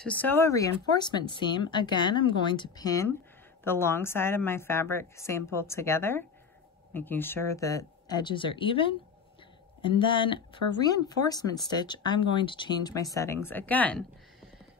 To sew a reinforcement seam, again, I'm going to pin the long side of my fabric sample together, making sure the edges are even. And then for reinforcement stitch, I'm going to change my settings again.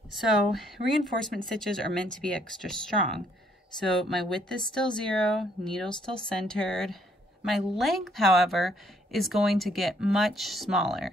So reinforcement stitches are meant to be extra strong. So my width is still 0, needle still centered. My length, however, is going to get much smaller.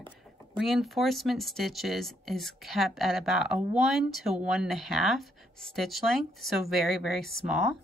Reinforcement stitches is kept at about a 1 to 1.5 stitch length, so very, very small.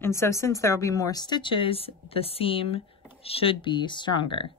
And so since there will be more stitches, the seam should be stronger.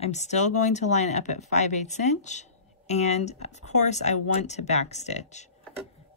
I'm still going to line up at 5/8 inch, and of course I want to back stitch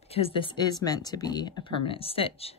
because this is meant to be a permanent stitch.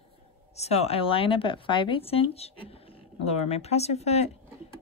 So I line up at 5/8 inch, I lower my presser foot,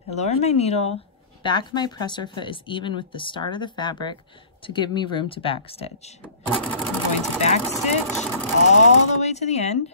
I lower my needle, back of my presser foot is even with the start of the fabric to give me room to back stitch. I'm going to back stitch all the way to the end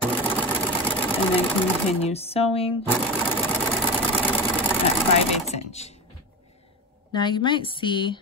and then continue sewing at 5/8 inch. Now you might see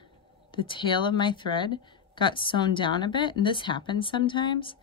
the tail of my thread got sewn down a bit, and this happens sometimes.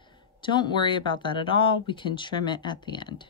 Don't worry about that at all. We can trim it at the end.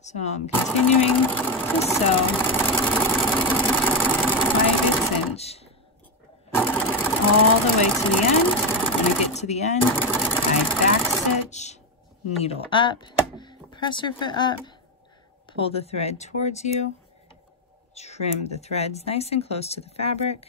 So I'm continuing to sew 5/8 inch all the way to the end. When I get to the end, I back stitch, needle up, presser foot up, pull the thread towards you, trim the threads nice and close to the fabric.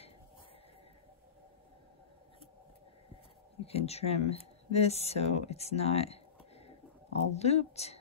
You can trim this so it's not all looped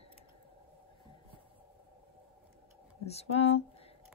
as well.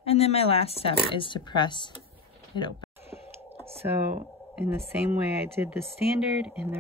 And then my last step is to press it open. So in the same way I did the standard in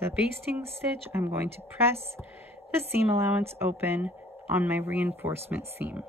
the basting stitch, I'm going to press the seam allowance open on my reinforcement seam.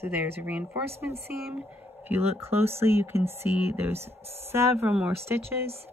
So there's a reinforcement seam. If you look closely, you can see there's several more stitches.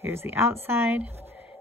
Here's the outside.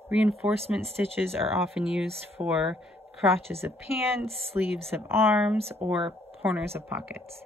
Reinforcement stitches are often used for crotches of pants, sleeves of arms, or corners of pockets.